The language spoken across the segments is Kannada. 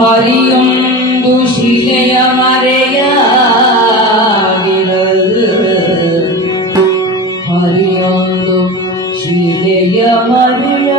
ಹರಿಯೊಂದು ಶಿಲೆಯ ಮರೆಯಾಗಿರಲು ಹರಿಯೊಂದು ಶಿಲೆಯ ಮರೆಯಾಗಿರಲು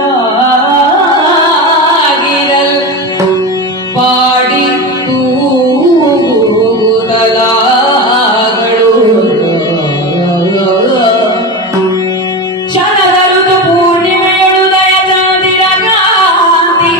ಪಾಡಿ ತೂಗಲಾಗಳು ಶರದ ಋತು ಪೂರ್ಣಿಮೆಯಳು ದಯ ಚಂದಿರ ಕಾಂತಿ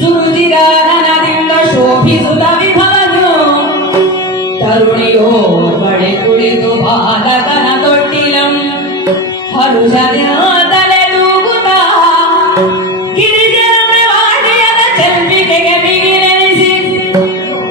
ಸುರುಚಿರಾನನದಿಂದ ಶೋಭಿಸುತ್ತ ವಿಭವನು ತರುಣಿಯೋ ಬಡೆ ಕುಳಿತು ಬಾಲಕನ ತೊಟ್ಟಿಲಂ ಹರುಷದ ತಲೆದೂಗುತ್ತ ಗಿರಿಜನಮೆ ವಾಡಿಯದ ಚೆಂಬಿಕೆಗೆ ಬಿಗಿಲೆನಿಸಿ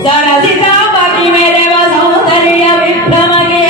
ಸರಸಿತ ಬಗೆ ಮೆರೆವ ಸೌಂದರ್ಯ ವಿಭ್ರಮಗೆ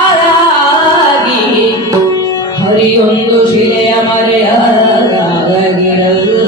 ನೆರವಾರಾಗಿ ಹರಿಯೊಂದು ಶಿಲೆಯ ಮರೆಯಾಗಿರಲು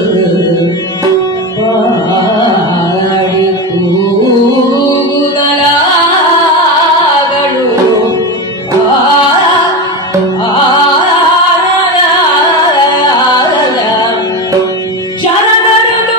ಪಾಡಿ ತೂಗುದಲಾಗಳು ಶರದ ಋತು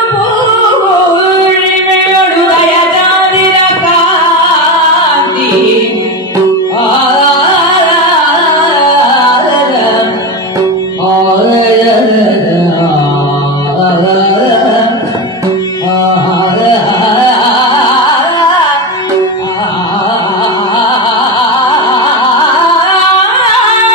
ಪೂರ್ಣಿಮೆಯೊಳು ದಯ ಚಂದಿರ ಕಾಂತಿ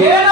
Yeah.